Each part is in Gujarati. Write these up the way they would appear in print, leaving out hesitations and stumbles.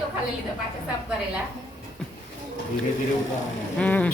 ચોખા લઈ લીધા પાછા સાફ કરેલા. ધીરે ધીરે ઉતારવાનું.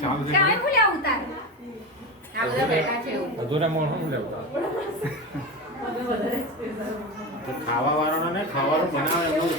ચાલુ છે. કાંઈ ભૂલ્યા ઉતાર. આ બધા બેઠા છે એવું. અધૂરા મોણ શું લેવતા? તો ખાવા વાળાનો ને ખાવાનું બનાવે એમનું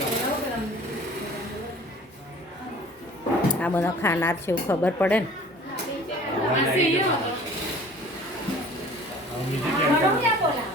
આ બધો ખાનાર છે એવું ખબર પડે ને.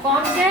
કોણ છે?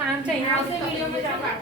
કામ છે અહીંયા આવશે વિડિયોમાં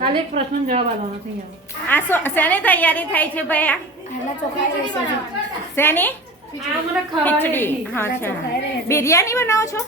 ખાલી એક પ્રશ્ન જવાબ આપવાનો છે આ શેની તૈયારી થાય છે ભાઈ? આ શેની? આ મને ખબર ખીચડી. હા, અચ્છા. બિરયાની બનાવો છો?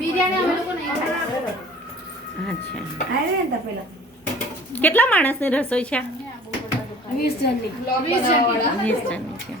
બિરયાની અમે લોકો નહીં ખાતા. અચ્છા. કેટલા માણસની રસોઈ છે? 20 જણની. 20 જણની. 20 જણની છે.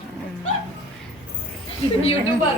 યુટ્યુબર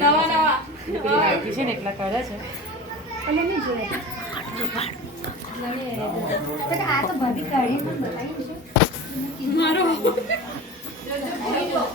નવા છે ને એટલા કરે છે.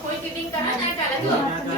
કોઈ ફિટિંગ કરે ના ચાલે જો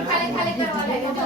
ખાલી ખાલી કરવા લાગે તો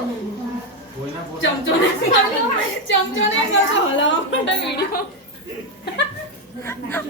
ચમચો ને કરતો હલાવવા માટે વિડિયો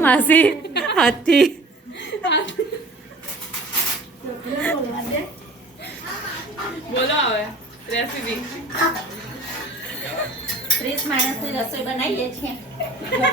માસી હાથી. બોલો હવે રેસીપી 30 માણસની રસોઈ બનાવીએ છીએ.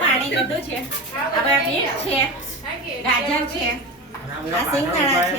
પાણી લીધું છે. હવે બીટ છે, ગાજર છે, આ સિંગદાણા છે,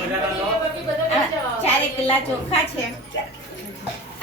આ 4 કિલ્લા ચોખા છે,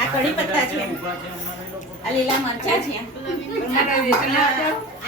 આ કઢી પત્તા છે, આ લીલા મરચા છે, આ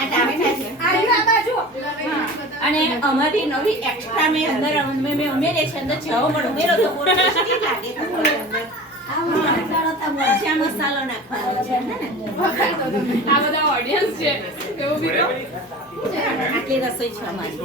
ટામેટા છે, અને અમારી નવી એક્સ્ટ્રા મેં અંદર મેં ઉમેરી છે. અંદર જવો પણ ઉમેરો તો બહુ ટેસ્ટી લાગે. મરચા મસાલો નાખવાનો છે. આ બધા ઓડિયન્સ છે એવું બીજો આટલી રસોઈ છે અમારી.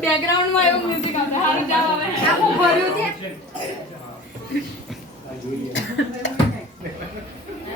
બેકગ્રાઉન્ડમાં એવું મ્યુઝિક આવે સારું જાવ આવે આખું ભર્યું છે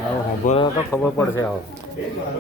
હવે તો ખબર પડશે. આવો